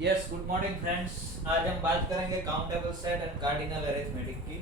Yes, good morning friends. आज हम बात करेंगे countable set and cardinal arithmetic की।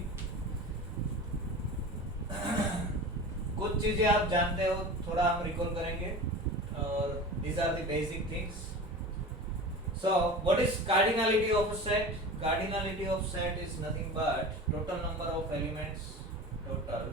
कुछ चीजें आप जानते हो, थोड़ा हम रिकॉल करेंगे और these are the basic things. So what is cardinality of a set? Cardinality of set is nothing but total number of elements, total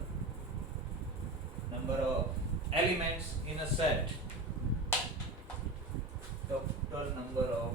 number of elements in a set, total number of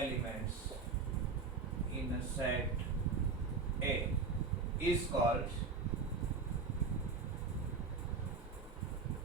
elements in a set A is called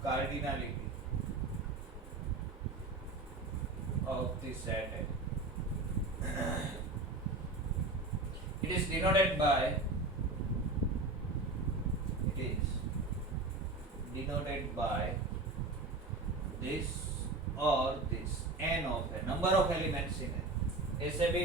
cardinality of the set A. It is denoted by this or this n of a number of elements in it. ऐसे भी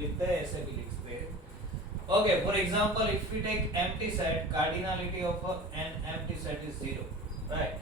लिखते हैं, ऐसे भी लिखते हैं. Okay, for example, if we take empty set, cardinality of an empty set is 0, right?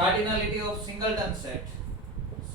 Cardinality of singleton set,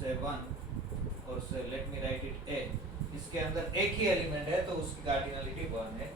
say 1, or say let me write it A. इसके अंदर एक ही एलिमेंट है तो उसकी कार्डिनलिटी 1 है.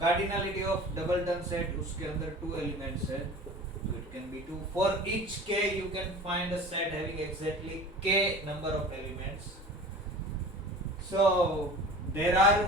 कार्डिनलिटी ऑफ डबलटन सेट, उसके अंदर 2 elements है तो it can be 2. For each k you can find a set having exactly k number of elements. So there are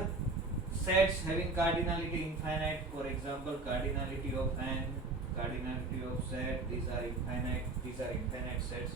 sets having cardinality infinite. For example, cardinality of n, cardinality of set, these are infinite sets.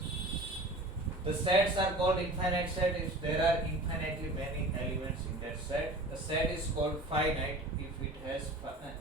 The sets are called infinite set if there are infinitely many elements in that set. The set is called finite if it has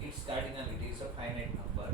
its cardinality is a finite number.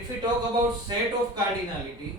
If we talk about set of cardinality,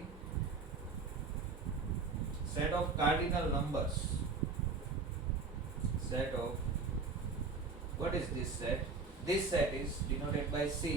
set of cardinal numbers, set of, what is this set? This set is denoted by C.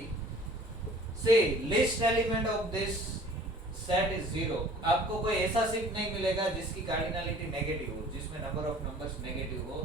Say least element of this set is 0. आपको कोई ऐसा set नहीं मिलेगा जिसकी cardinality negative हो, जिसमें number of numbers negative हो.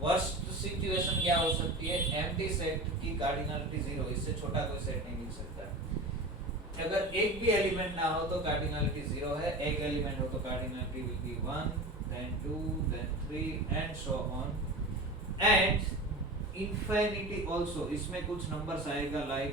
Worst situation क्या हो सकती है? एम्प्टी सेट की कार्डिनलिटी 0, इससे छोटा कोई सेट नहीं मिल सकता. अगर एक भी एलिमेंट ना हो तो कार्डिनलिटी 0 है, एक एलिमेंट हो तो cardinality will be 1, then 2, then 3 and so on. And infinity also, इसमें कुछ नंबर्स आएगा लाइक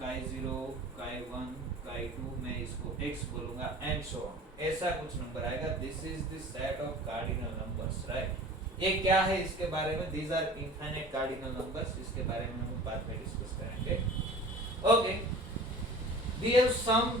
काई 0, काई 1, काई 2, मैं इसको x बोलूंगा एंड सो ऑन. ऐसा कुछ नंबर आएगा. This is the set of cardinal numbers, right? ये क्या है इसके बारे में? These are infinite cardinal numbers. इसके बारे में हम बाद में डिस्कस करेंगे. Okay, we have some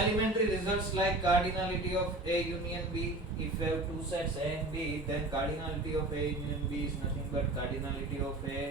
elementary results like cardinality of A union B. If we have two sets A and B, then cardinality of A union B is nothing but cardinality of A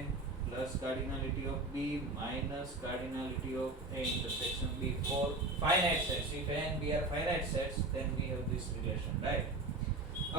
plus cardinality of B minus cardinality of A intersection B for finite sets. If A and B are finite sets, then we have this relation, right?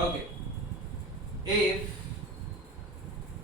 Okay. If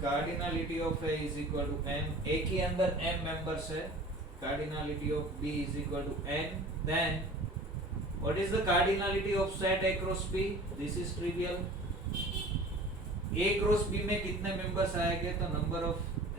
cardinality of A is equal to m, A के अंदर m members है, cardinality of B is equal to n, then what is the cardinality of set A cross B? This is trivial. A cross B में कितने members आएंगे? तो number of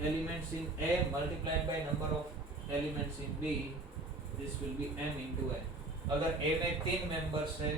elements in A multiplied by number of elements in B, this will be m into n. अगर A में 3 members है,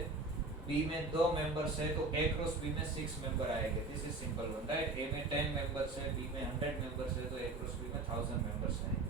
B में 2 members है, तो A cross B में 6 member आएंगे. This is simple one, right? A में 10 members है, B में 100 members है, तो A cross B में 1000 members आएंगे.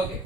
Okay.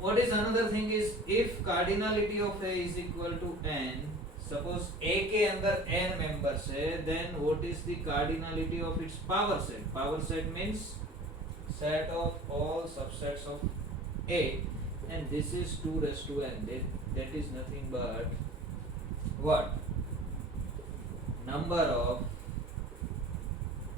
What is another thing is if cardinality of A is equal to n, suppose A के अंदर n members है, then what is the cardinality of its power set? Power set means set of all subsets of A, and this is 2 raised to n. That is nothing but what? Number of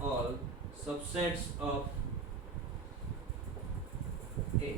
all subsets of A.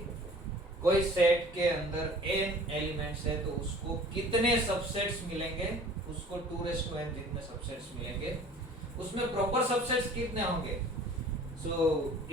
कोई set के अंदर n elements है तो उसको कितने subsets मिलेंगे? उसको 2 raised to n जितने सबसेट्स मिलेंगे, उसमें प्रॉपर सबसेट्स कितने होंगे? So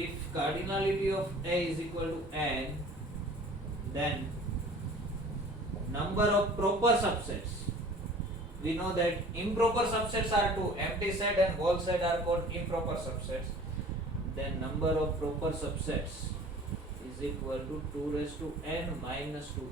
if cardinality of A is equal to n, then number of proper subsets, we know that improper subsets are 2. Empty set and whole set are called improper subsets. Then number of proper subsets is is equal to 2n-2,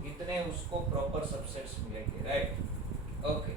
इतने उसको proper subsets मिलेंगे, right? Okay,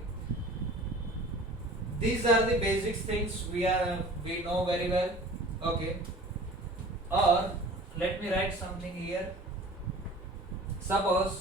these are the basic things we know very well. Okay, or let me write something here. Suppose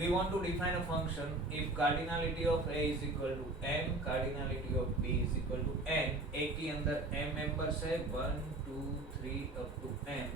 we want to define a function if cardinality of A is equal to m, cardinality of B is equal to n, A के अंदर m members है 1 2 3 up to m,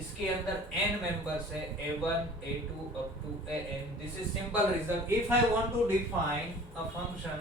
इसके अंदर n members है a1 a2 up to an. This is simple result. If I want to define a function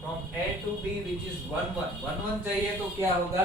from a to b which is 1 1 1 1 चाहिए तो क्या होगा,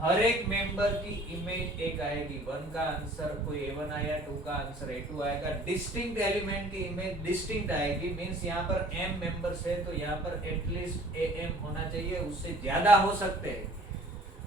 हर एक मेंबर की इमेज एक आएगी, 1 का आंसर कोई a1 आया, 2 का आंसर a2 आएगा, डिस्टिंक्ट एलिमेंट की इमेज डिस्टिंक्ट आएगी, मींस यहाँ पर m मेंबर्स है तो यहाँ पर एटलीस्ट am होना चाहिए, उससे ज्यादा हो सकते हैं,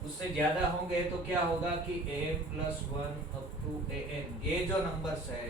उससे ज्यादा होंगे तो क्या होगा कि am plus 1 up to an, ये जो नंबर्स है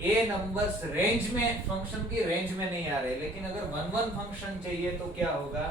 ए नंबर्स रेंज में, फंक्शन की रेंज में नहीं आ रहे, लेकिन अगर 1 1 फंक्शन चाहिए तो क्या होगा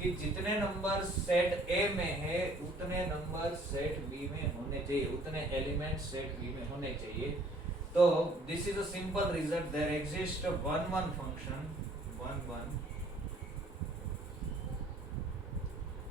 कि जितने नंबर सेट ए में है उतने नंबर सेट बी में होने चाहिए, उतने एलिमेंट सेट बी में होने चाहिए. तो this is a simple result. There exist 1 1 function 1 1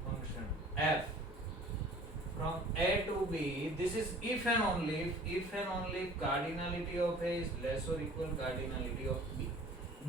function f from a to b. This is if and only if cardinality of a is less or equal cardinality of b.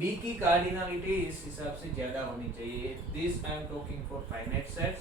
b की cardinality इस हिसाब से ज्यादा होनी चाहिए. This I am talking for finite sets.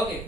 Okay,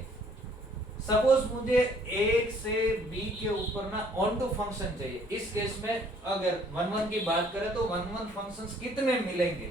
suppose मुझे एक से b के ऊपर ना ऑन टू फंक्शन चाहिए. इस केस में अगर 1 1 की बात करें तो 1 1 फंक्शंस कितने मिलेंगे?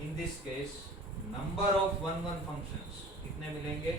In this case number of 1 1 functions कितने मिलेंगे?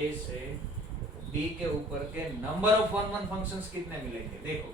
a से b के ऊपर के नंबर ऑफ 1 1 फंक्शंस कितने मिलेंगे? देखो,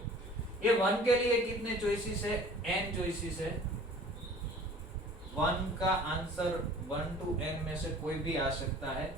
ये 1 के लिए कितने चॉइसेस है? n चॉइसेस है. 1 का आंसर 1 to n में से कोई भी आ सकता है.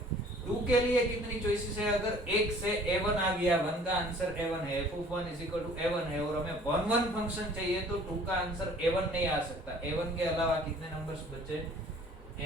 2 के लिए कितनी चॉइसेस है? अगर 1 से a1 आ गया, 1 का आंसर a1 है, f of 1 is equal to a1 है, और हमें 1 1 फंक्शन चाहिए तो 2 का आंसर a1 नहीं आ सकता. a1 के अलावा कितने नंबर्स बचे?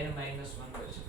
n-1 बचे.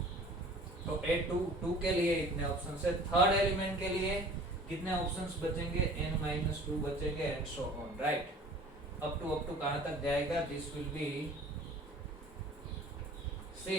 तो a2 के लिए इतने ऑप्शंस है. थर्ड एलिमेंट के लिए कितने ऑप्शंस बचेंगे? n-2 बचेंगे and so on, right? Up to कहां तक जाएगा? This will be C.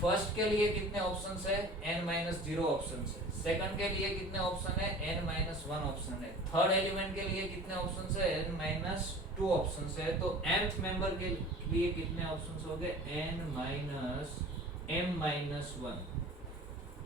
First के लिए कितने ऑप्शंस है? n-0 ऑप्शंस है. सेकंड के लिए कितने ऑप्शन है? n-1 ऑप्शन है. थर्ड एलिमेंट के लिए कितने ऑप्शंस है? n-2 ऑप्शंस है. तो nth मेंबर के लिए कितने ऑप्शंस हो गए? n-m-1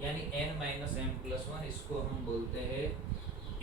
यानी n-m+1. इसको हम बोलते हैं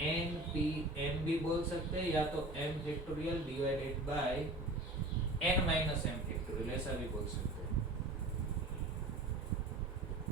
npm भी बोल सकते हैं, या तो m factorial divided by n-m factorial, ऐसा भी बोल सकते हैं.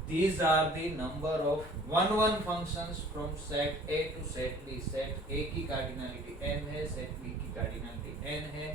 These are the number of 1 1 functions from set A to set B. set A की कार्डिनलिटी n है, set B की कार्डिनलिटी n है,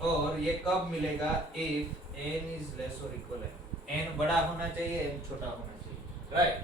और ये कब मिलेगा? if n is less or equal है. n बड़ा होना चाहिए, n छोटा होना चाहिए, राइट?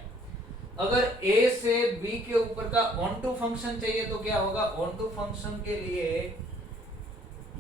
अगर a से b के ऊपर का ऑन टू फंक्शन चाहिए तो क्या होगा? ऑन टू फंक्शन के लिए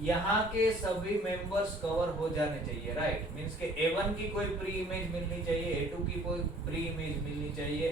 यहाँ के सभी मेंबर्स कवर हो जाने चाहिए, राइट? मींस के a1 की कोई प्री इमेज मिलनी चाहिए, a2 की कोई प्री इमेज मिलनी चाहिए,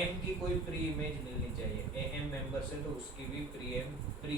am की कोई प्री इमेज मिलनी चाहिए, am मेंबर से तो उसकी भी प्री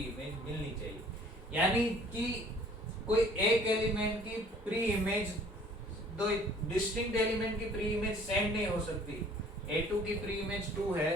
इमेज मिलनी चाहिए. यानी कि कोई एक एलिमेंट की प्री इमेज दो डिस्टिंक्ट एलिमेंट की प्री इमेज सेम नहीं हो सकती. a2 की प्री इमेज 2 है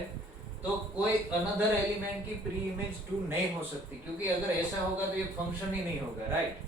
तो कोई अनदर एलिमेंट की प्री इमेज 2 नहीं हो सकती, क्योंकि अगर ऐसा होगा तो ये फंक्शन ही नहीं होगा, राइट?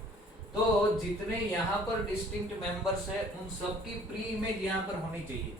तो जितने यहाँ पर डिस्टिंक्ट मेंबर्स है उन सबकी प्री इमेज यहाँ पर होनी चाहिए.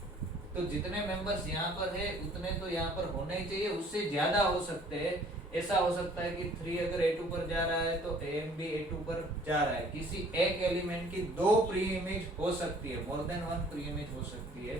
तो जितने मेंबर्स यहाँ पर है उतने तो यहाँ पर होने ही चाहिए, उससे ज्यादा हो सकते हैं. ऐसा हो सकता है कि 3 अगर a2 पर जा रहा है तो am भी a2 पर जा रहा है. किसी एक एलिमेंट की 2 प्री इमेज हो सकती है, मोर देन 1 प्री इमेज हो सकती है.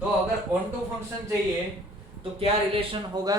तो अगर ऑन टू फंक्शन चाहिए तो क्या रिलेशन होगा?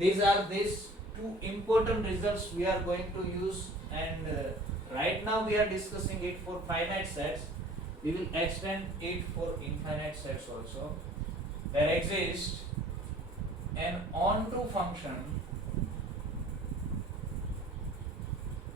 These are these 2 important results we are going to use, and right now we are discussing it for finite sets. We will extend it for infinite sets also. There exists an onto function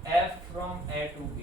f from a to b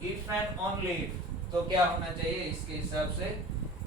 if and only if तो क्या होना चाहिए इसके हिसाब से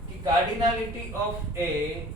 कि cardinality of A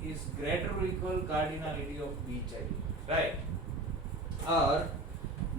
is greater और equal cardinality of B चाहिए, राइट। और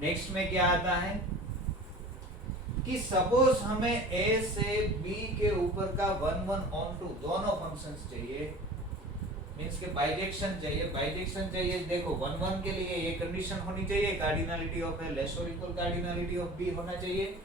नेक्स्ट में क्या आता है कि सपोज हमें ए से बी के ऊपर का 1 1 ऑन टू दोनों फंक्शंस चाहिए, मींस के बाइजेक्शन चाहिए। बाइजेक्शन चाहिए, देखो 1 1 के लिए ये कंडीशन होनी चाहिए, कार्डिनलिटी ऑफ ए लेस और इक्वल कार्डिनलिटी ऑफ बी होना चाहिए।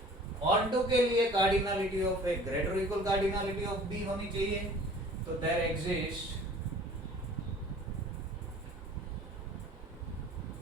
ऑन टू के लिए कार्डिनलिटी ऑफ ए ग्रेटर और इक्वल कार्डिनलिटी ऑफ बी होनी चाहिए। तो there exist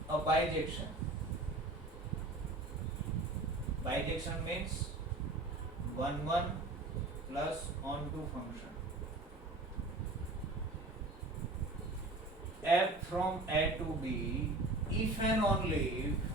a bijection. Bijection means 1 1 plus onto function f from A to B if and only if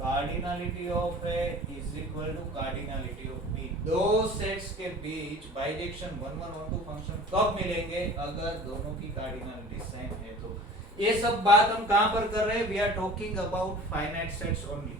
cardinality of A is equal to cardinality of B। दो sets के बीच bijection 1 1 onto function कब मिलेंगे? अगर दोनों की cardinality same है। तो ये सब बात हम कहां पर कर रहे हैं? We are talking about finite sets only.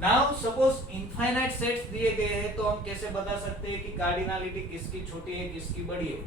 Now suppose infinite sets दिए गए हैं तो हम कैसे बता सकते हैं कि कार्डिनलिटी किसकी छोटी है किसकी बड़ी है?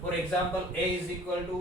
For example a is equal to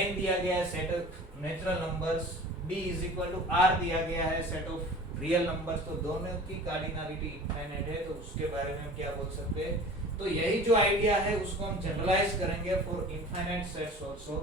n दिया गया है set of natural numbers, b is equal to r दिया गया है सेट ऑफ रियल नंबर्स। तो दोनों की कार्डिनलिटी इनफाइनाइट है, तो उसके बारे में हम क्या बोल सकते हैं? तो यही जो आइडिया है उसको हम जनरलाइज करेंगे for infinite sets also.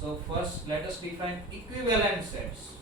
So first let us define equivalent sets.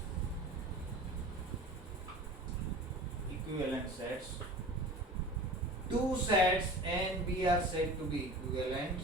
Equivalent sets, two sets A and B are said to be equivalent.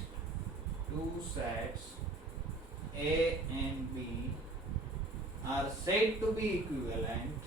Two sets A and B are said to be equivalent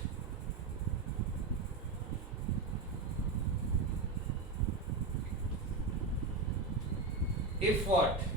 if what?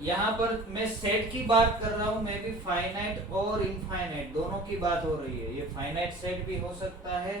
यहाँ पर मैं set की बात कर रहा हूं, मैं भी फाइनाइट और इनफाइनाइट दोनों की बात हो रही है। ये फाइनाइट सेट भी हो सकता है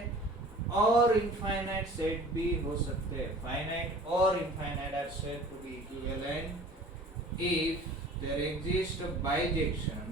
और इनफाइनाइट सेट भी हो सकते हैं। फाइनाइट और infinite are said to be equivalent if there exist a bijection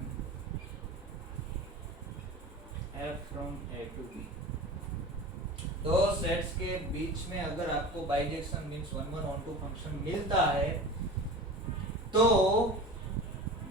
f from A to B। दो सेट्स के बीच में अगर आपको बाइजेक्शन मींस 1 1 onto फंक्शन मिलता है तो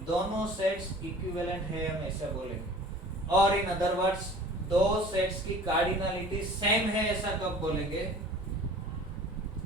दोनों सेट्स इक्विवेलेंट है, हम ऐसा बोलेंगे। और इन अदर वर्ड्स दो सेट्स की कार्डिनलिटी सेम है, ऐसा कब बोलेंगे?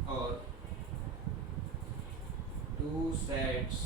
और two sets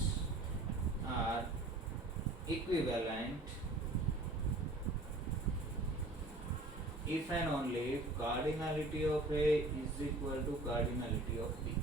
are equivalent if and only if cardinality of A is equal to cardinality of B।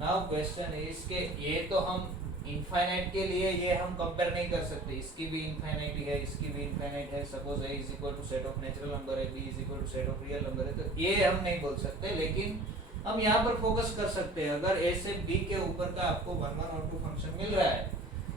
Now question is कि ये तो हम इनफाइनाइट के लिए ये हम कंपेयर नहीं कर सकते, इसकी भी इनफाइनाइटी है इसकी भी इनफाइनाइट है। Suppose A is equal to set of natural number है, B is equal to set of real number है, तो ये हम नहीं बोल सकते। लेकिन हम यहाँ पर फोकस कर सकते हैं, अगर A से B के ऊपर का आपको 1 1 onto फंक्शन मिल रहा है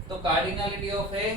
तो cardinality of A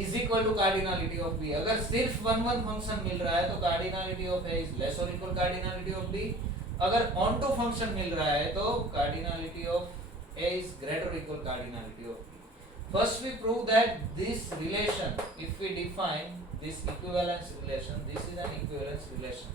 is equal to cardinality of B. अगर सिर्फ 1 1 फंक्शन मिल रहा है तो cardinality of A is less और इक्वल कार्डिनलिटी ऑफ बी। अगर ऑन टू फंक्शन मिल रहा है तो cardinality of A is greater equal cardinality of B. First we prove that this relation, if we define this equivalence relation, this is an equivalence relation.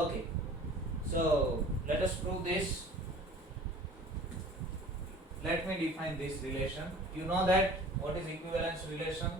Okay, so let us prove this. Let me define this relation. You know that what is equivalence relation?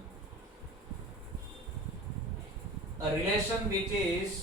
A relation which is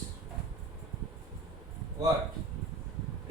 what?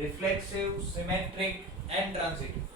Reflexive, symmetric and transitive.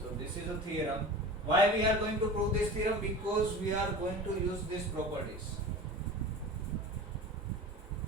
So this is a theorem. Why we are going to prove this theorem? Because we are going to use these properties.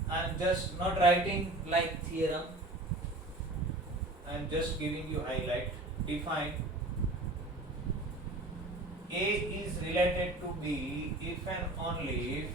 I am just not writing like theorem. I am just giving you highlight. Define A is related to B if and only if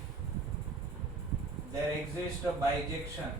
there exists a bijection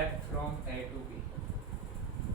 f from A to B,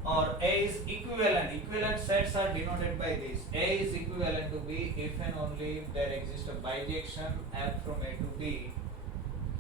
or A is equivalent. Equivalent sets are denoted by this. A is equivalent to B if and only if there exists a bijection f from A to B,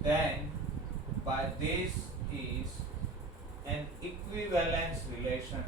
then by this is an equivalence relation.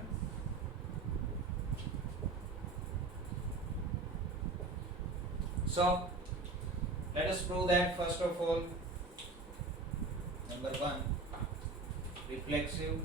So let us prove that first of all Number 1, reflexive.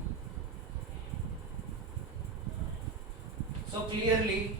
So clearly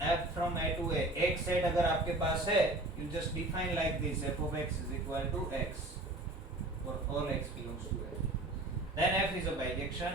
f from a to a, एक set अगर आपके पास है, you just define like this: f of x is equal to x for all x belongs to a. Then f is a bijection.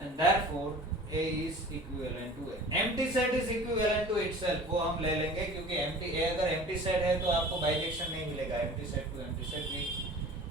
And therefore a is equivalent to a. Empty set is equivalent to itself, वो हम ले लेंगे क्योंकि empty a अगर empty set है तो आपको bijection नहीं मिलेगा. Empty set to empty set भी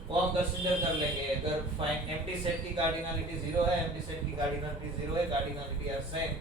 वो हम कंसीडर कर लेंगे. अगर फाइन empty set की cardinality 0 है, empty set की cardinality 0 है, cardinality are same.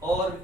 Or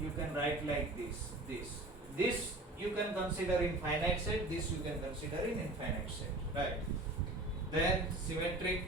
you can write like this you can consider in finite set, this you can consider in infinite set, right? Then symmetric.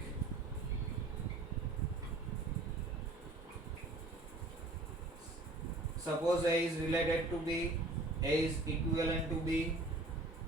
Suppose a is related to b, a is equivalent to b.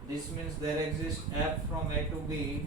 This means there exists f from a to b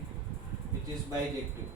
which is bijective,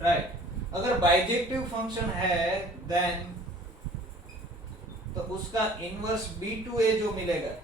right? अगर bijective function है then तो उसका inverse b to a जो मिलेगा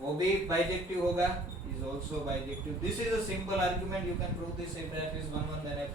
वो भी bijective होगा, is also bijective. This is a simple argument. You can prove this if f is 1 1 then f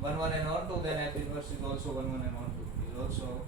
1 1 and on 2, then f inverse is also 1 1 and on 2 is also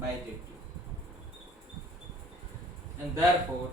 bijective. And therefore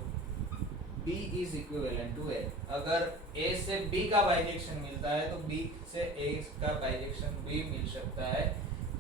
b is equivalent to a. अगर a से b का bijection मिलता है तो b से a का bijection भी मिल सकता है.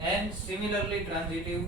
And similarly transitivity,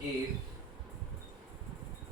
if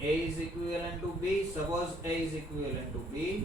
a is equivalent to b, suppose a is equivalent to b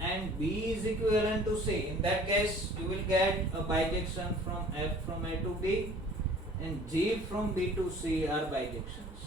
and b is equivalent to c, in that case you will get a bijection from f from a to b and g from b to c are bijections.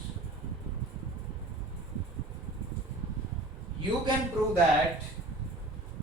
You can prove that.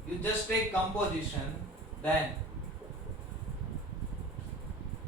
You just take composition, then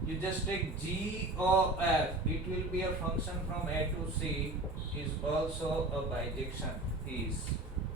you just take g of f, it will be a function from a to c, is also a bijection, is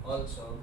also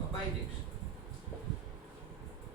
a bijection.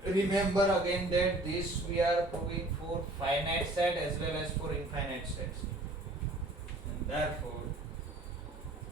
Remember again that this we are proving for finite set as well as for infinite sets, and therefore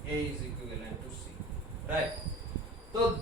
a is equivalent to c, right? तो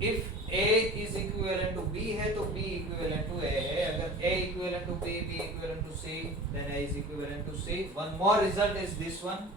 if a is equivalent to b है तो b equivalent to a है. अगर a equivalent to b, b equivalent to c, then a is equivalent to c. One more result is this one.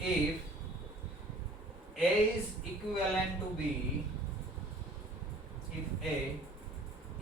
If a is equivalent to b, if a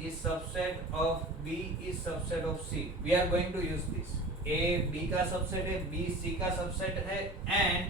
is subset of b is subset of c, we are going to use this. a b का subset है, b c का subset है, and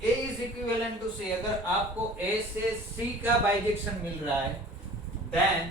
a is equivalent to c. अगर आपको a से c का bijection मिल रहा है then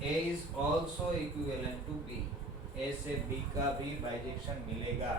a is also equivalent to b. a से b का भी बाइजेक्शन मिलेगा.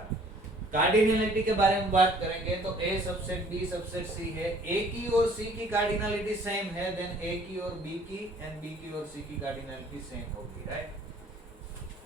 कार्डिनलिटी के बारे में बात करेंगे तो a subset b subset c है, a की और c की कार्डिनलिटी सेम है, देन a की और b की एंड b की और c की कार्डिनलिटी सेम होगी, right?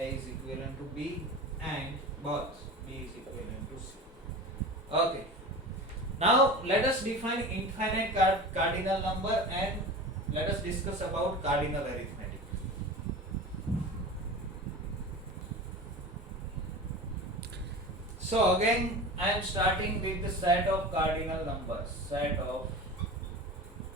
a is equivalent to b and both b is equivalent to c. Okay, now let us define infinite cardinal number and let us discuss about cardinal arithmetic. So again I am starting with the set of cardinal numbers. Set of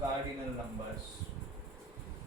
cardinal numbers.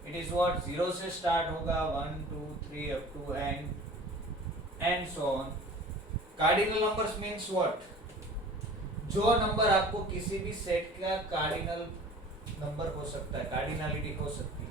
It is what 0 से start होगा, 1 2 3 up to and so on. Cardinal numbers means what? जो number आपको किसी भी set का cardinal number हो सकता है, कार्डिनलिटी हो सकती है.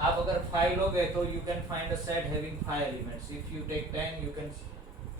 आप अगर 5 लोगे तो you can find a set having 5 elements. If you take 10 you can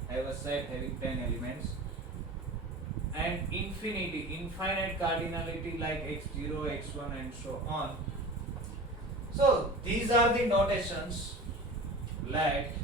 have a set having 10 elements. And infinite cardinality like x0, x1 and so on. So these are the notations. Let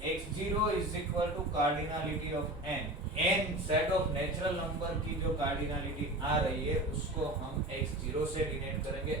x0 is equal to cardinality of n set of natural number की जो cardinality आ रही है उसको हम x0 से denote करेंगे.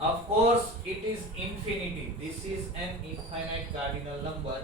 Of course, it is infinity. This is an infinite cardinal number.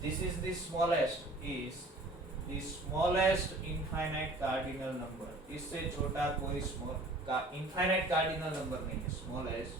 This is the smallest infinite cardinal number. इससे छोटा कोई infinite cardinal number नहीं है. Smallest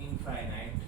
infinite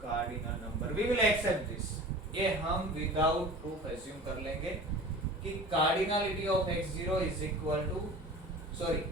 cardinal number. We will accept this. ये हम without proof assume कर लेंगे कि cardinality of x0 is equal to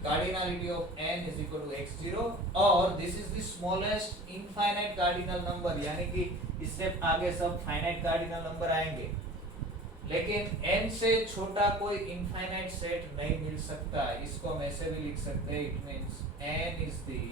cardinality of n is equal to x0 और this is the smallest infinite cardinal number, यानी कि इससे आगे सब finite cardinal number आएंगे, लेकिन n से छोटा कोई infinite set नहीं मिल सकता. इसको हम ऐसे भी लिख सकते हैं. It means n is the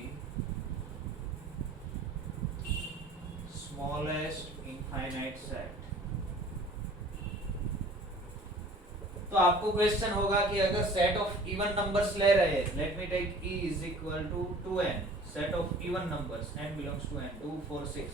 smallest infinite set. तो आपको क्वेश्चन होगा कि अगर सेट ऑफ इवन नंबर्स ले रहे हैं, let me take e is equal to 2n, set of even numbers n belongs to n 2 4 6,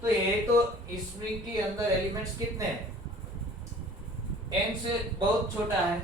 तो ये तो इसमें के अंदर एलिमेंट्स कितने हैं? n से बहुत छोटा है,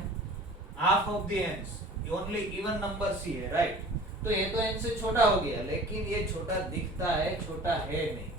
half of the n's, only even numbers ही है, राइट? तो ये तो n से छोटा हो गया, लेकिन ये छोटा दिखता है, छोटा है नहीं.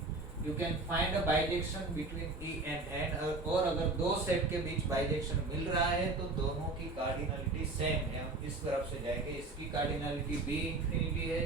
You can find a bijection between e and n, और अगर दो सेट के बीच बाइजेक्शन मिल रहा है तो दोनों की कार्डिनलिटी सेम है. हम इस तरफ से जाएंगे, इसकी कार्डिनलिटी b इंफिनिटी है,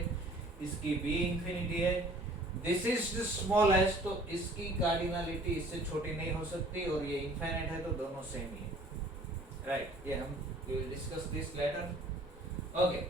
इसकी b इंफिनिटी है. दिस इज द स्मॉलेस्ट, तो इसकी कार्डिनलिटी इससे छोटी नहीं हो सकती, और ये इनफाइनाइट है तो दोनों सेम ही है, राइट? ये हम we will discuss this later. Okay,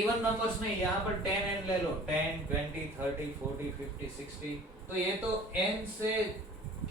even numbers में यहाँ पर 10n ले लो, 10 20 30 40 50 60, तो ये तो n से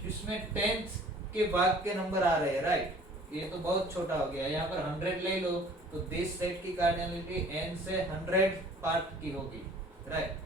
इसमें 10th के बाद के नंबर आ रहे हैं, राइट? ये तो बहुत छोटा हो गया. यहाँ पर 100 ले लो, तो दिस सेट की कार्डिनलिटी n से 100 पार्ट की होगी, राइट?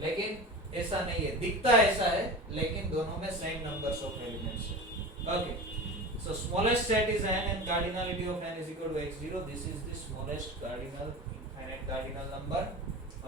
लेकिन ऐसा नहीं है, दिखता ऐसा है, लेकिन दोनों में सेम नंबर्स ऑफ एलिमेंट्स है. Okay, so smallest set is n and cardinality of n is equal to x0. This is the smallest infinite cardinal number.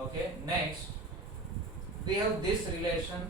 Okay, next we have this relation,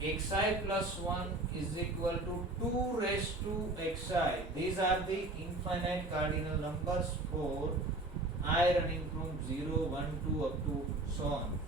xi plus 1 is equal to 2 raised to xi. These are the infinite cardinal numbers for I running from 0 1 2 up to so on.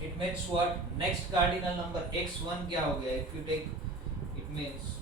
It means what? Next cardinal number x1 क्या हो गया? If you take, it means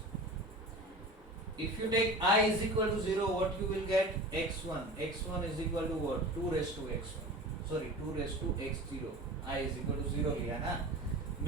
if you take I is equal to 0, what you will get? x1. x1 is equal to what? 2 raised to x1. Sorry, 2 raised to x0. I is equal to 0 लिया ना?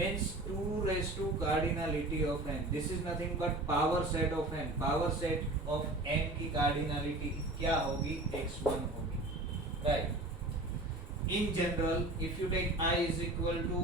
Means 2 raised to cardinality of n. This is nothing but power set of n. Power set of n की cardinality क्या होगी? x1 होगी, right? In general, if you take I is equal to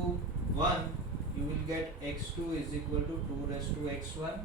1, you will get x2 is equal to 2 raised to x1.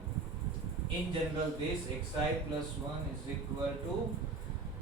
In general, this xi plus 1 is equal to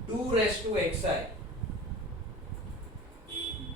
2 raised to xi.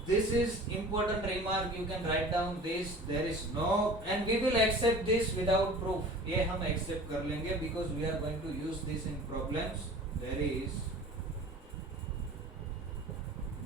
This is important remark, you can write down this. There is no, and we will accept this without proof. ये हम accept कर लेंगे because we are going to use this in problems. There is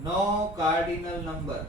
no cardinal number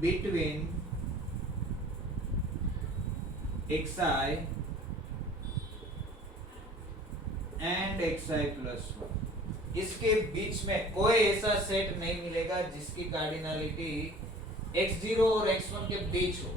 between xi and xi plus 1. इसके बीच में कोई ऐसा set नहीं मिलेगा जिसकी कार्डिनलिटी x0 और x1 के बीच हो.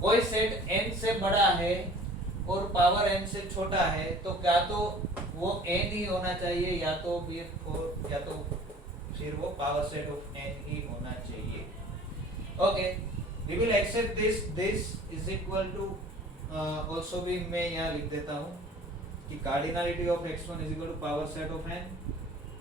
कोई सेट n से बड़ा है और पावर n से छोटा है, तो क्या तो वो n ही होना चाहिए, या तो फिर वो पावर सेट ऑफ n ही होना चाहिए. Okay, we will accept this. This is equal to also भी मैं यहाँ लिख देता हूँ कि cardinality of x1 is equal to power set of n.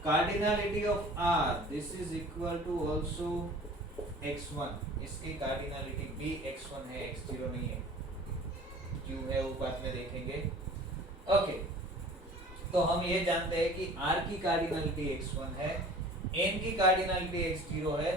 Cardinality of r, this is equal to also x1. इसकी cardinality भी x1 है, x0 नहीं है. क्यों है वो बाद में देखेंगे. ओके, तो हम ये जानते हैं कि r की cardinality x1 है, n की cardinality x0 है.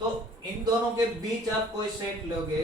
तो इन दोनों के बीच आप कोई सेट लोगे,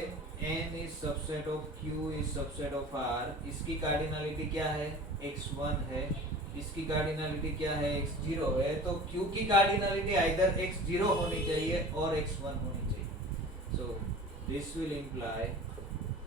n is subset of q is subset of r. इसकी कार्डिनलिटी क्या है? x1 है. इसकी कार्डिनलिटी क्या है? x0 है. तो q की कार्डिनलिटी आइदर x0 होनी चाहिए और x1 होनी चाहिए. So this will imply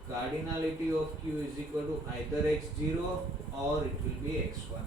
cardinality of q is equal to either x0 or it will be x1,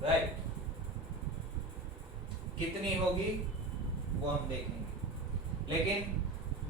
right? कितनी होगी वो हम देखेंगे, लेकिन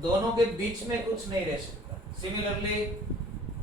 दोनों के बीच में कुछ नहीं रह सकता। सिमिलरली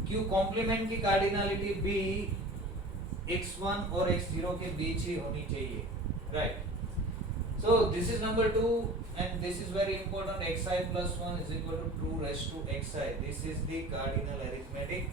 q कॉम्प्लीमेंट की कार्डिनलिटी भी x1 और x0 के बीच ही होनी चाहिए, right? So this is number 2 and this is very important. Xi plus 1 is equal to 2 raised to xi. This is the cardinal arithmetic.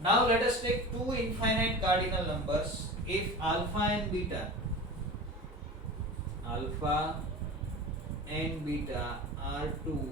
Now let us take two infinite cardinal numbers. If alpha and beta are two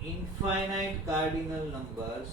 infinite cardinal numbers,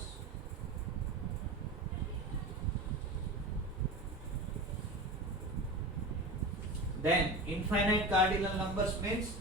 then infinite cardinal numbers means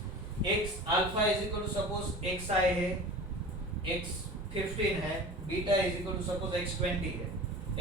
x alpha is equal to suppose xi है, x15 है, beta is equal to suppose x20 है,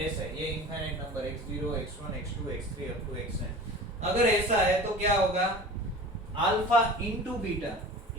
ऐसा ये infinite number x0 x1 x2 x3 up to xn। अगर ऐसा है तो क्या होगा, अल्फा इनटू बीटा,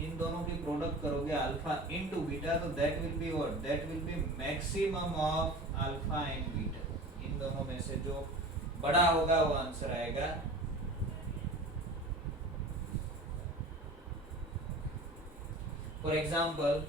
इन दोनों की प्रोडक्ट करोगे अल्फा इनटू बीटा, तो that will be what, that will be maximum of alpha and beta. इन दोनों में से जो बड़ा होगा वो आंसर आएगा। For example,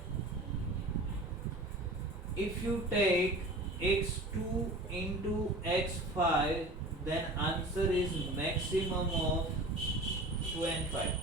if you take x2 into x5, then answer is maximum of 2 and 5।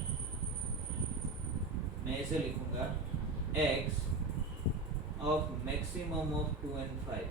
मैं ऐसे लिखूंगा x of maximum of 2 and 5,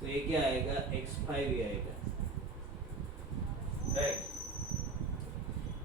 तो ये क्या आएगा, x5 ही आएगा, right?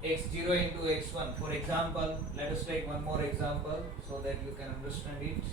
x0 into x1. For example, let us take one more example so that you can understand it.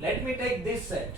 Let me take this set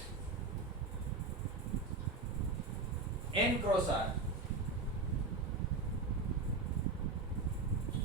n cross r,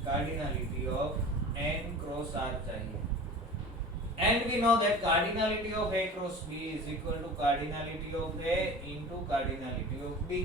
cardinality of n cross r चाहिए, and we know that cardinality of a cross b is equal to cardinality of a into cardinality of b.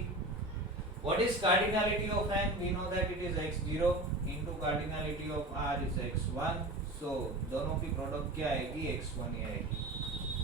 What is cardinality of n? We know that it is x0 into cardinality of r is x1. So दोनों की product क्या आएगी, x1 ही आएगी।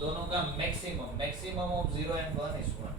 दोनों का maximum of 0 and 1 is 1.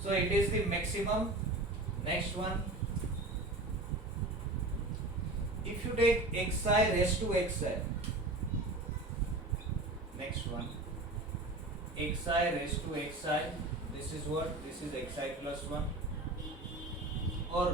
So it is the maximum. Next one, if you take xi raised to xi, next one, xi raised to xi, this is what, this is xi plus 1, or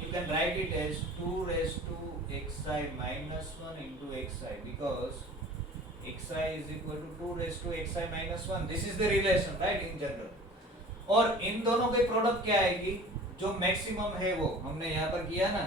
you can write it as 2 raised to xi minus 1 into xi, because xi is equal to 2 raised to xi minus 1. This is the relation, right, in general. और इन दोनों के product क्या आएगी, जो maximum है वो हमने यहाँ पर किया ना,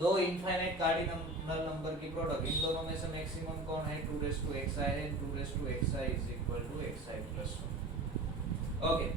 दो इनफाइनाइट कार्डिनल नंबर की प्रोडक्ट, इन दोनों में से मैक्सिमम कौन है, 2 raised to xi है, 2 raised to xi is equal to xi plus 1. Okay,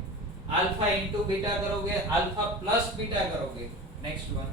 alpha into beta करोगे, अल्फा प्लस बीटा करोगे, next one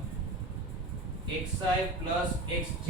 xi plus xj,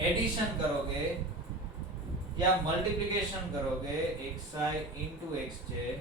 addition करोगे या मल्टीप्लिकेशन करोगे xi into xj,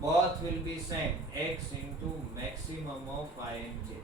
both will be same, x into maximum of I and j।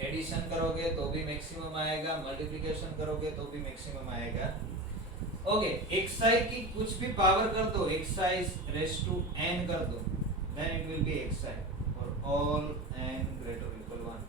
Addition करोगे तो भी maximum आएगा, multiplication करोगे तो भी मैक्सिमम आएगा। ओके, xi की कुछ भी पावर कर दो, xi raised to n कर दो, then it will be xi for all n greater or equal 1।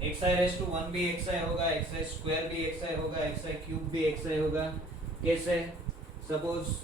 xi raised to 1 भी xi होगा, xi square भी xi होगा, xi cube भी xi होगा। कैसे? Suppose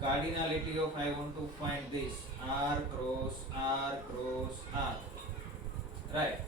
cardinality of, I want to find this, r cross r, right?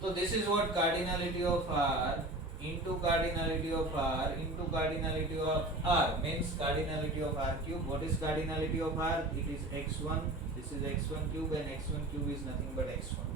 So this is what cardinality of r into cardinality of r into cardinality of r means cardinality of r cube. What is cardinality of r? It is x1, this is x1 cube, and x1 cube is nothing but x1.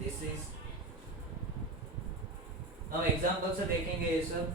This is, now example से देखेंगे ये सब।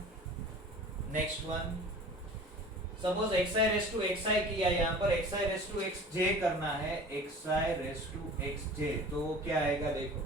Next one, suppose xi raise to xi किया, यहाँ पर xi raise to xj करना है, xi raise to xj, तो क्या आएगा देखो,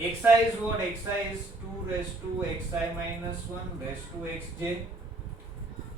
xi is what, xi is 2 raised to xi minus 1 raised to xj,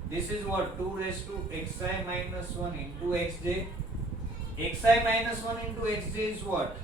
this is what, 2 raised to xi minus 1 into xj, xi minus 1 into xj is what?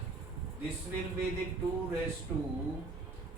This will be the 2 raised to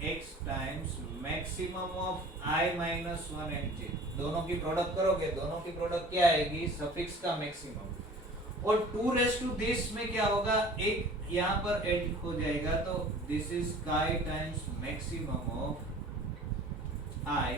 x times maximum of I minus 1 and j. दोनों की product करोगे, दोनों की product क्या आएगी? Suffix का maximum. और 2 raise to this में क्या होगा? एक यहाँ पर ऐड हो जाएगा, तो this is chi times maximum of I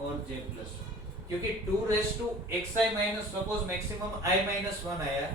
और जे प्लस, क्योंकि 2 raise to X I minus, suppose maximum I minus 1 आया,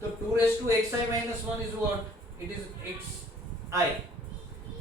तो 2 raise to X I minus 1 is what? It is X I.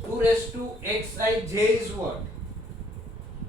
2 raise to X I J is what?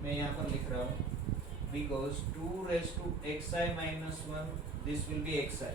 मैं यहाँ पर लिख रहा हूँ because 2 raised to xi minus 1, this will be xi,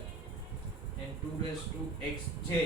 and 2 raised to xj,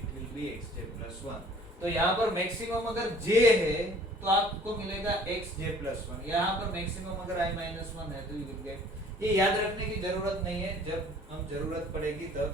it will be xj plus 1। तो यहाँ पर maximum अगर j है तो आपको मिलेगा xj plus 1। यहाँ पर मैक्सिमम अगर i minus 1 है तो you will get, ये याद रखने की जरूरत नहीं है, जब हम जरूरत पड़ेगी तब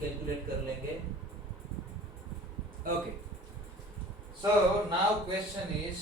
कैलकुलेट कर लेंगे। Okay, so now question is,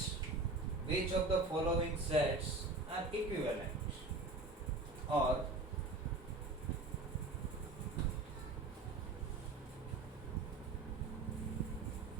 which of the following sets are equivalent? Or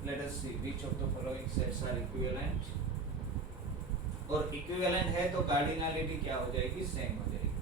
let us see which of the following sets are equivalent। और equivalent है तो cardinality क्या हो जाएगी? Same हो जाएगी।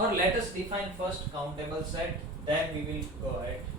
और let us define first countable set, then we will go ahead।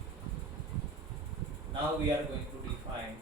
Now we are going to define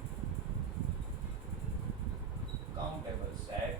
countable set।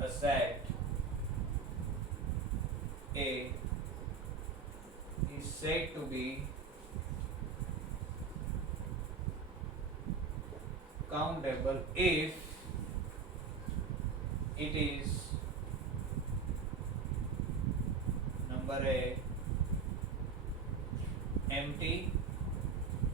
A set A is said to be countable if it is number A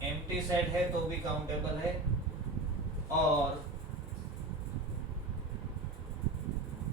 empty set है तो भी countable है, और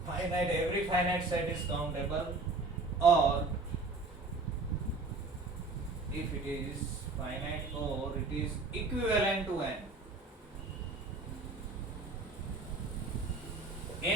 finite, every finite set is countable, और if it is finite और it is equivalent to n।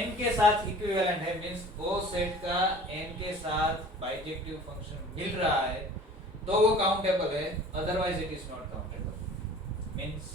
n के साथ equivalent है, मींस वो सेट का n के साथ बाइजेक्टिव फंक्शन मिल रहा है तो वो काउंटेबल है, otherwise it is not countable. Means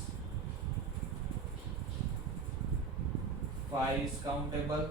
phi is countable,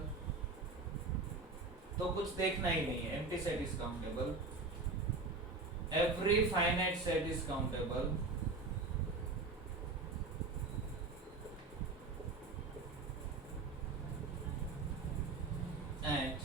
तो कुछ देखना ही नहीं है, empty set is countable, every finite set is countable, and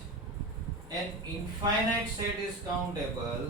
an infinite set is countable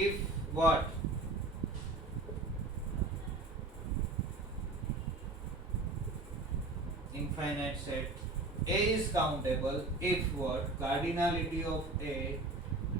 if what? Infinite set A is countable if what? Cardinality of A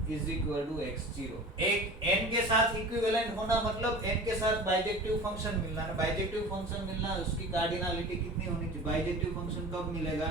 is equal to x0। एक n के साथ equivalent होना मतलब n के साथ bijective function मिलना ना, bijective function मिलना, उसकी कार्डिनलिटी कितनी होनी चाहिए? बाइजेक्टिव फंक्शन कब मिलेगा?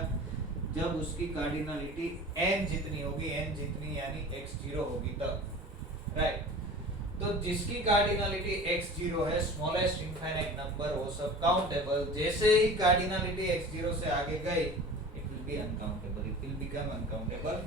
जब उसकी कार्डिनलिटी n जितनी होगी, n जितनी यानी x0 होगी तब, राइट। तो जिसकी कार्डिनलिटी x0 है, स्मॉलेस्ट इनफाइनाइट नंबर, वो सब काउंटेबल। जैसे ही कार्डिनलिटी x0 से आगे गई, it will be uncountable, it will become uncountable.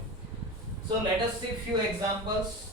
So let us see few examples.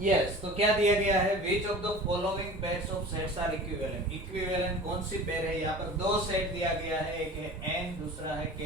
Yes, तो क्या दिया गया है? Which of the following pairs of sets are equivalent. Equivalent कौन सी पेयर है? यहाँ पर दो सेट दिया गया है, एक है n, दूसरा है k।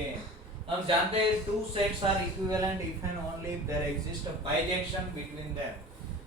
हम जानते हैं two sets are equivalent if and only if there exist a bijection between them.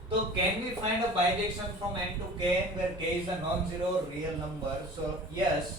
तो can we find a bijection from n to kn where k is a non-zero real number? So yes,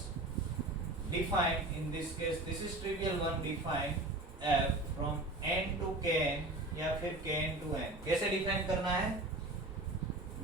define in this case, this is trivial one, define f from n to kn या फिर kn to n। कैसे define करना है?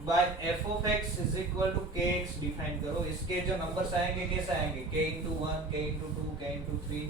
By f of x is equal to kx define करो। इसके जो numbers आएंगे कैसे आएंगे? k into 1, k into 2, k into 3,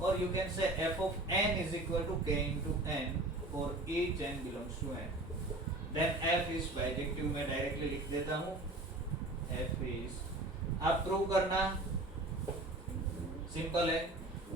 और you can say f of n is equal to k into n for each n belongs to n। Then f is bijective, मैं directly लिख देता हूँ, f is, आप prove करना simple है,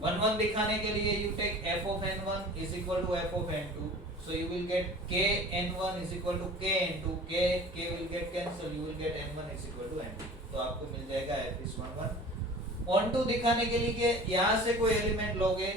1 1 दिखाने के लिए you take f of n1 is equal to f of n2, so you will get k n1 is equal to k n2, k will get cancel, you will get n1 is equal to n2, तो आपको मिल जाएगा f is 1 1 on to दिखाने के लिए कि यहाँ से कोई एलिमेंट लोगे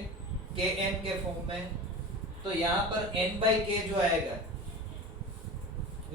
के n के फॉर्म में, तो यहाँ पर n by k जो आएगा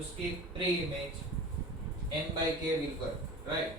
उसकी pre image n by k will work, right?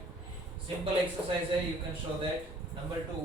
Simple exercise है, you can show that. Number 2,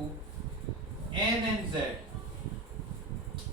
n and z,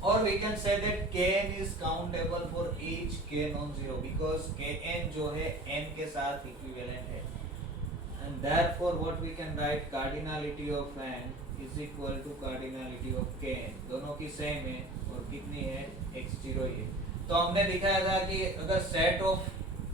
or we can say that kn is countable for each k non-zero because kn जो है n के साथ equivalent है, and therefore what we can write, cardinality of n is equal to cardinality of kn, दोनों की same है और कितनी है x0 ही है। तो हमने दिखाया था कि अगर सेट ऑफ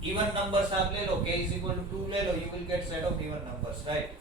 इवन नंबर्स आप ले लो, k is equal to 2 ले लो, you will get set of even numbers, right?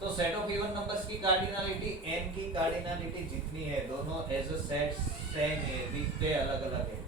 तो सेट ऑफ इवन नंबर्स की कार्डिनलिटी n की कार्डिनलिटी जितनी है, दोनों एज अ सेट सेम है, दिखते अलग अलग है।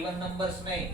इवन नंबर्स नहीं,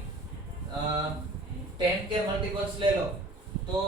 10 के मल्टीपल्स ले लो तो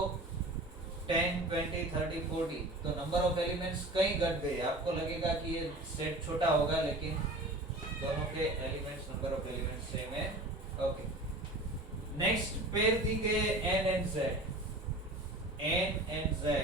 10 20 30 40, तो नंबर ऑफ एलिमेंट्स कहीं घट गए, आपको लगेगा कि ये सेट छोटा होगा, लेकिन दोनों के elements, number of elements same है। ओके, नेक्स्ट पेयर दी गए n and z, n and z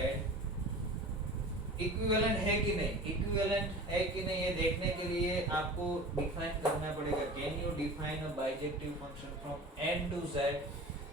equivalent है कि नहीं, इक्विवेलेंट है कि नहीं ये देखने के लिए आपको डिफाइन करना पड़ेगा। Can you define a bijective function from n to z?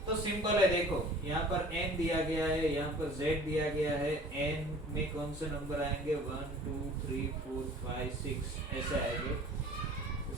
तो सिंपल है, देखो यहाँ पर n दिया गया है, यहाँ पर z दिया गया है, n में कौन से नंबर आएंगे, 1 2 3 4 5 6 ऐसे आएंगे।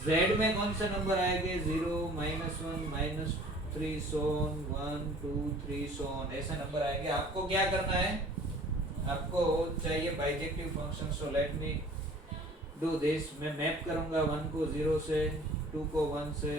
z में कौन से नंबर आएंगे, 0 -1 -3 so on, 1 2 3 so on, ऐसे नंबर आएंगे। आपको क्या करना है, आपको चाहिए bijective function, so let me do this. मैं मैप करूंगा 1 को 0 से, 2 को 1 से,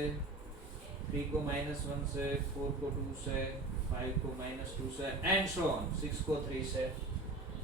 3 को -1 से, 4 को 2 से, 5 को -2 से एंड सो ऑन, 6 को 3 से।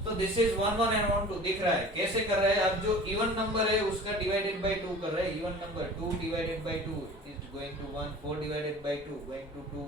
तो दिस इज 1 1 एंड 1 2 दिख रहा है। कैसे कर रहे हैं, अब जो इवन नंबर है उसका डिवाइडेड बाय 2 कर रहे हैं। Even number 2 divided by 2 is going to 1, 4 divided by 2 going to 2,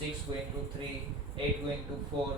6 going to 3, 8 going to 4।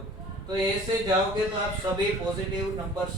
तो ऐसे जाओगे तो आप सभी पॉजिटिव नंबर्स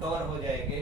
कवर हो जाएंगे।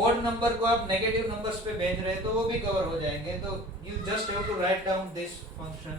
ओड नंबर को आप नेगेटिव नंबर्स पे भेज रहे हैं तो वो भी कवर हो जाएंगे। तो you just have to write down this function.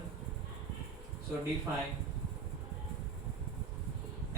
So define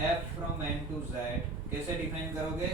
f from n to z। कैसे डिफाइन करोगे,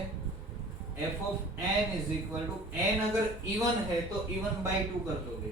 f of n is equal to, n अगर इवन है तो इवन बाय 2 कर दोगे,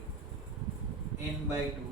n by 2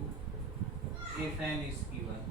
if n is even।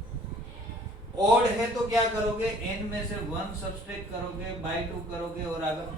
Odd है तो क्या करोगे, n में से 1 सब्सट्रैक्ट करोगे, बाय 2 करोगे और अगर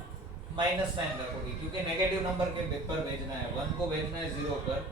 माइनस साइन रखोगे क्योंकि नेगेटिव नंबर के पर भेजना है, 1 को भेजना है 0 पर।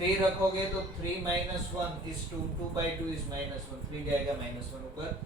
3 रखोगे तो 3 minus 1 is 2, 2 by 2 is -1, 3 जाएगा -1 ऊपर।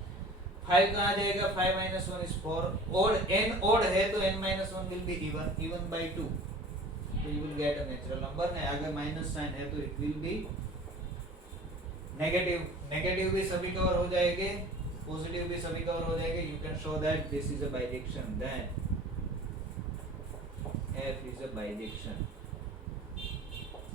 5 कहाँ जाएगा, 5 minus 1 is 4। Odd n odd है तो n minus 1 will be even, even by 2, तो you will get a natural number। नहीं अगर माइनस साइन है तो it will be negative. Negative भी सभी कवर हो जाएंगे, पॉजिटिव भी सभी कवर हो जाएंगे। You can show that this is a bijection, then f is a bijection।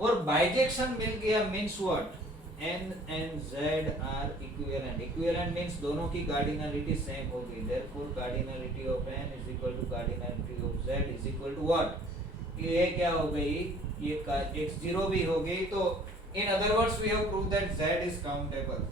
और बाइजेक्शन मिल गया means what, n and z are equivalent। equivalent means दोनों की कार्डिनलिटी सेम होगी, therefore cardinality of n is equal to cardinality of z is equal to what, ये क्या हो गई, ये x0 भी हो गई। तो in other words we have proved that z is countable,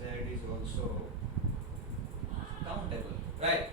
z is also countable, right?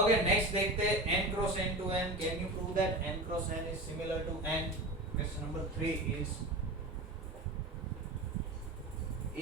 Okay, next देखते हैं n cross n to n। can you prove that n cross n is similar to n? question number 3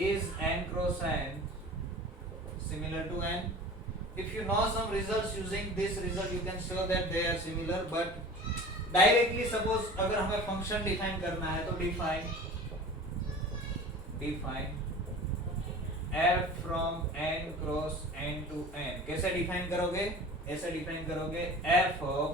is n cross n similar to n? If you know some results using this result you can show that they are similar, but directly suppose अगर हमें function define करना है तो define f from n cross n to n। कैसे define करोगे, ऐसे define करोगे f of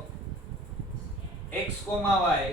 x comma y,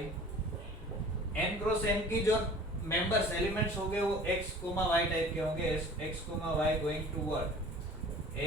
n cross n की जो मेंबर्स एलिमेंट्स होंगे वो x कोमा y टाइप के होंगे। x comma y going to what,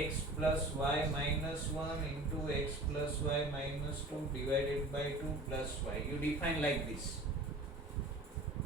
x plus y minus 1 into x plus y minus 2 divided by 2 plus y। You define like this,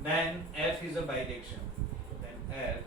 then f is a bijection। then f,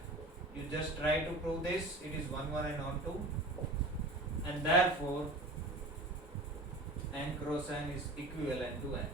you just try to prove this, it is 1 1 and on 2, and therefore n cross n is equivalent to n.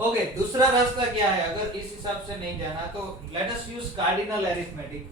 Okay, दूसरा रास्ता क्या है? अगर इस हिसाब से नहीं जाना तो let us use cardinal arithmetic.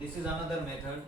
This is another method,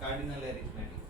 cardinal arithmetic.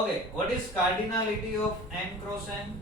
Okay, what is cardinality of n cross n?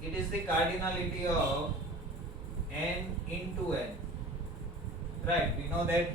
It is the cardinality of n into n. Right, we know that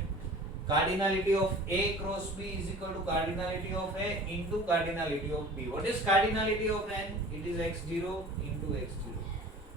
cardinality of A cross B is equal to cardinality of A into cardinality of B. What is cardinality of n? It is x0 into x0.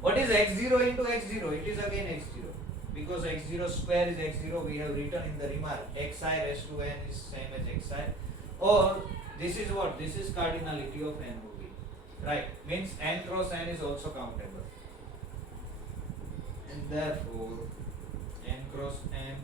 What is x0 into x0? It is again x0. Because x0 square is x0, we have written in the remark xi raised to n is same as xi. Or this is what? This is cardinality of n only. Right? Means n cross n is also countable. And therefore n cross n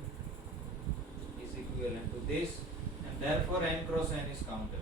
is equivalent to this, and therefore n cross n is countable.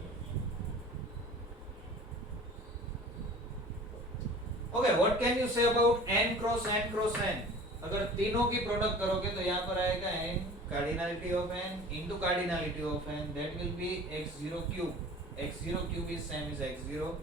Okay, what can you say about n cross n cross n? अगर तीनों की product करोगे तो यहाँ पर आएगा n cardinality of n into cardinality of n, that will be x0 cube. x0 cube is same as x0.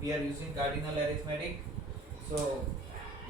We are using cardinal arithmetic, so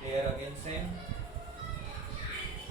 they are again same.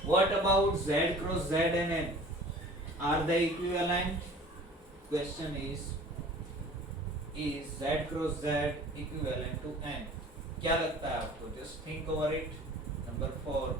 What about z cross z and n? Are they equivalent? Question is z cross z equivalent to n? क्या लगता है आपको? Just think over it. Number 4,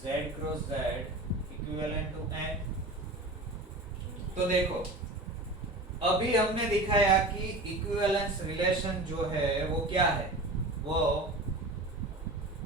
z cross z equivalent to n. तो देखो, अभी हमने दिखाया कि इक्विवेलेंस रिलेशन जो है वो क्या है? वो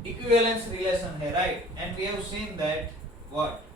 इक्विवेलेंस रिलेशन है, right? And we have seen that what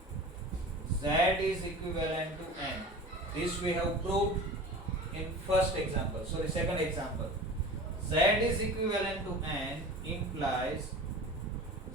z is equivalent to n. This we have proved in first example. Sorry, second example. Z is equivalent to n implies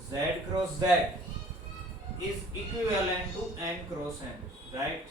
z cross z is equivalent to n cross n, right?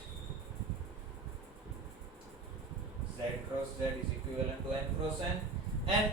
Z cross z is equivalent to n cross n, and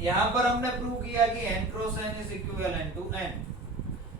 यहाँ पर हमने prove किया कि n cross n is equivalent to n,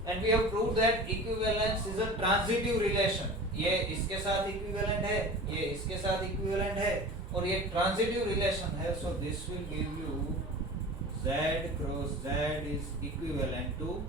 and we have proved that equivalence is a transitive relation. ये इसके साथ equivalent है, ये इसके साथ equivalent है, और ये ट्रांजिटिव रिलेशन है. So this will give you z cross z is equivalent to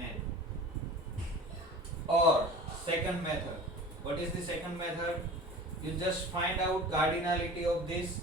n. और second method, what is the second method? You just find out cardinality of this.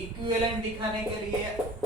Equivalent दिखाने के लिए,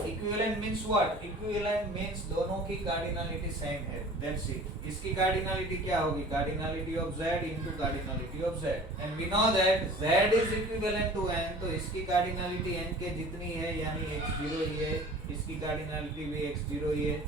equivalent means what? Equivalent means दोनों की cardinality same है, that's it. इसकी cardinality क्या होगी? Cardinality of z into cardinality of z, and we know that z is equivalent to n, तो इसकी कार्डिनलिटी n के जितनी है यानी x0 ही है, इसकी कार्डिनलिटी भी x0 ही है.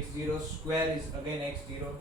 x0 square is again x0,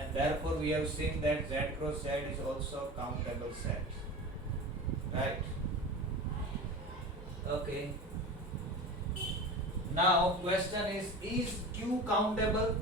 and therefore we have seen that z cross z is also countable set, right? Okay, now question is q countable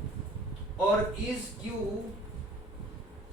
or is q?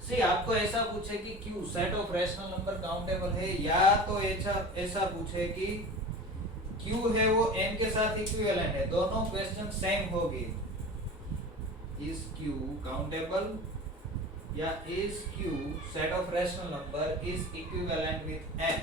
See, आपको ऐसा पूछे कि q set of rational number countable है, या तो ऐसा पूछे कि q है वो n के साथ इक्विवेलेंट है. दोनों क्वेश्चन सेम होगी. इज q काउंटेबल या is q set of rational number is equivalent with n?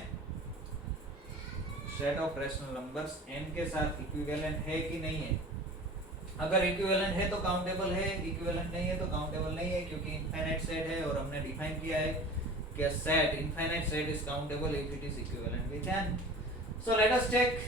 Set of rational numbers n के साथ इक्विवेलेंट है कि नहीं है? अगर इक्विवेलेंट है तो काउंटेबल है, इक्विवेलेंट नहीं है तो काउंटेबल नहीं है, क्योंकि इनफाइनाइट सेट है और हमने डिफाइन किया है कि set infinite set is countable if it is equivalent with n. So let us check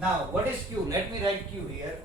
now what is q. Let me write q here.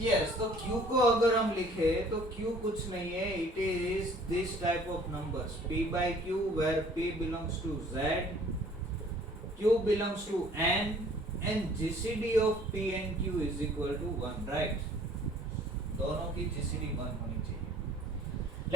Yes, तो q को अगर हम लिखे तो q कुछ नहीं है, it is this type of numbers p by q where p belongs to z, q belongs to n, and GCD of p and q is equal to 1, right? दोनों की GCD 1 होनी चाहिए.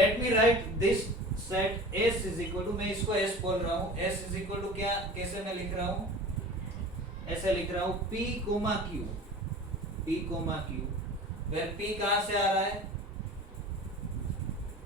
Let me write this set S is equal to, मैं इसको S बोल रहा हूँ. S is equal to क्या, कैसे मैं लिख रहा हूँ? ऐसे लिख रहा हूँ p, q, p, q, where p कहाँ से आ रहा है?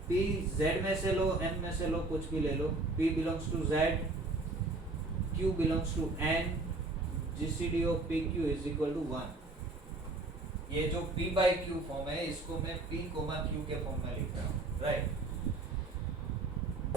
p z में से लो, n में से लो, कुछ भी ले लो. p belongs to z, q belongs to n, GCD of pq is equal to 1. ये जो p by q फॉर्म है इसको मैं p, q के फॉर्म में लिख रहा हूँ, राइट?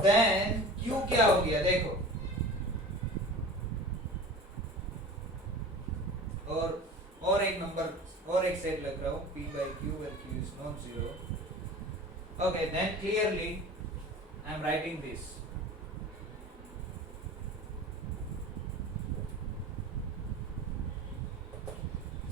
देन Q क्या हो गया देखो, और एक नंबर और एक सेट लग रहा हूं, P by Q where Q is not zero. Okay, then clearly I am writing this.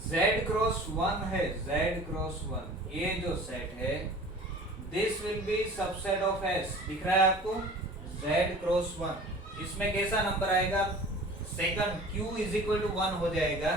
Z cross 1 है, Z क्रॉस 1 ये जो सेट है, this will B subset of S. दिख रहा है आपको? Z क्रॉस 1 इसमें कैसा नंबर आएगा? Second Q is equal to 1 हो जाएगा,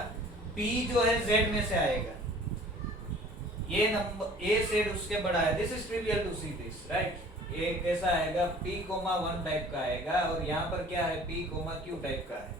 P जो है Z में से आएगा, ये नंबर ये सेट उसके बड़ा है. This is trivial to see this, right? ये कैसा आएगा? P, 1 टाइप का आएगा, और यहाँ पर क्या है? P, Q टाइप का है.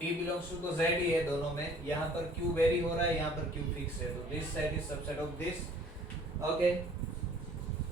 P बिलोंग्स टू तो Z ही है दोनों में, यहाँ पर Q वेरी हो रहा है, यहाँ पर Q फिक्स है, तो this set is subset of this. Okay,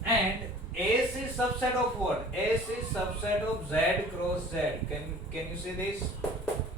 and S is subset of what? S is subset of Z cross Z. Can you see this?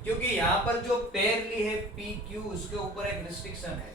क्योंकि यहाँ पर जो पेयर ली है PQ, उसके ऊपर एक रिस्ट्रिक्शन है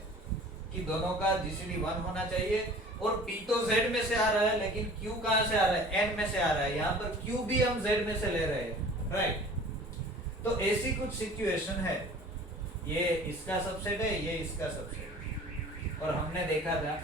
कि दोनों का GCD 1 होना चाहिए, और P तो Z में से आ रहा है, लेकिन Q कहाँ से आ रहा है? N में से आ रहा है. यहाँ पर Q भी हम Z में से ले रहे हैं, राइट? तो ऐसी कुछ सिचुएशन है, ये इसका सबसेट है, ये इसका सबसेट है, और हमने देखा था.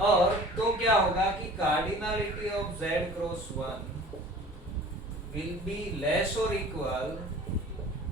और तो क्या होगा कि cardinality of Z cross 1 will be less or equal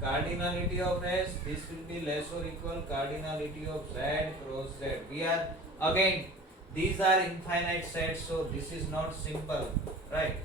cardinality of S. This will be less or equal cardinality of Z cross Z. We are again, these are infinite sets, so this is not simple, right?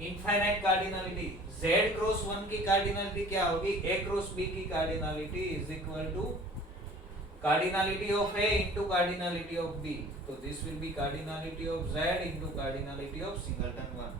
Infinite cardinality. Z cross 1 की cardinality क्या होगी? A cross B की cardinality is equal to cardinality of A into cardinality of B. So this will be cardinality of Z into cardinality of singleton 1.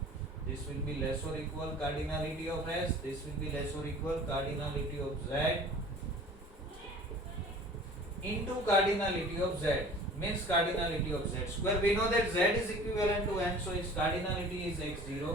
This will be less or equal cardinality of S. This will be less or equal cardinality of Z into cardinality of Z. Means cardinality of Z square. We know that Z is equivalent to N, so its cardinality is x0.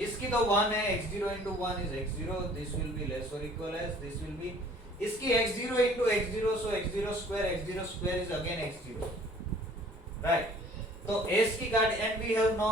इसकी तो 1 है, x0 into 1 is x0. This will be less or equal as, this will be इसकी x0 into x0, so x0 square is again x0, right? तो S की card and we have no,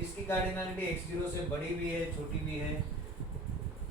इसकी cardinality x0 से बड़ी भी है, छोटी भी है,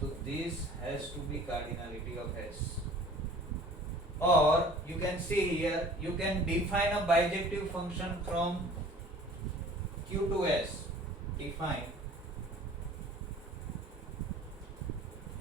तो this has to be cardinality of S. Or you can see here, you can define a bijective function from Q to S. Define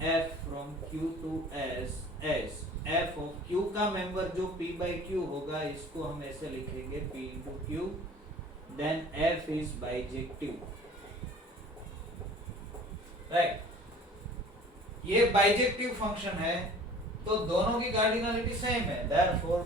f from Q to S as f of Q का member जो P by Q होगा, इसको हम ऐसे लिखेंगे P into Q, then f is bijective, right? ये bijective function है, तो दोनों की कार्डिनलिटी सेम है, therefore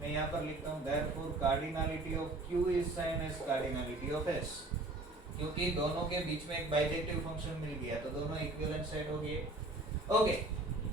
मैं यहाँ पर लिखता हूँ therefore cardinality of Q is same as cardinality of S. क्योंकि दोनों के बीच में एक बाइजेक्टिव फंक्शन मिल गया, तो दोनों इक्विवेलेंट सेट हो गए. ओके,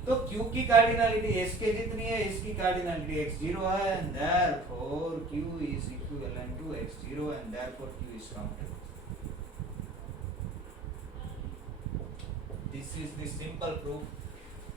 तो Q की कार्डिनलिटी S के जितनी है, इसकी कार्डिनलिटी x0 है, and therefore Q is equivalent to x0, and therefore Q is countable. This is the simple proof.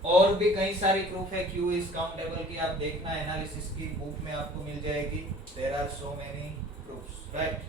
और भी कई सारी प्रूफ है Q is countable की, आप देखना एनालिसिस की बुक में आपको मिल जाएगी. There are so many proofs, right?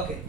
Okay.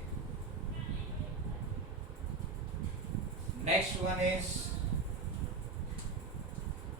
Next one is,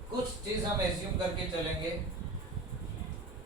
कुछ चीज हम एज्यूम करके चलेंगे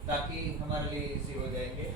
ताकि हमारे लिए इजी हो जाएंगे.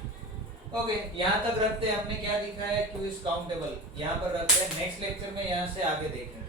ओके, यहाँ तक रखते हैं. हमने क्या दिखा है? Q is countable. यहाँ पर रखते हैं. नेक्स्ट लेक्चर में यहाँ से आगे देखेंगे.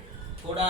थोड़ा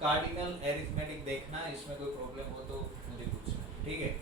कार्डिनल एरिथमेटिक देखना, इसमें कोई प्रॉब्लम हो तो मुझे पूछना, ठीक है?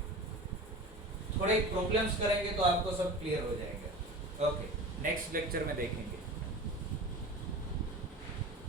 थोड़े प्रॉब्लम्स करेंगे तो आपको सब क्लियर हो जाएगा. ओके, नेक्स्ट लेक्चर में देखेंगे.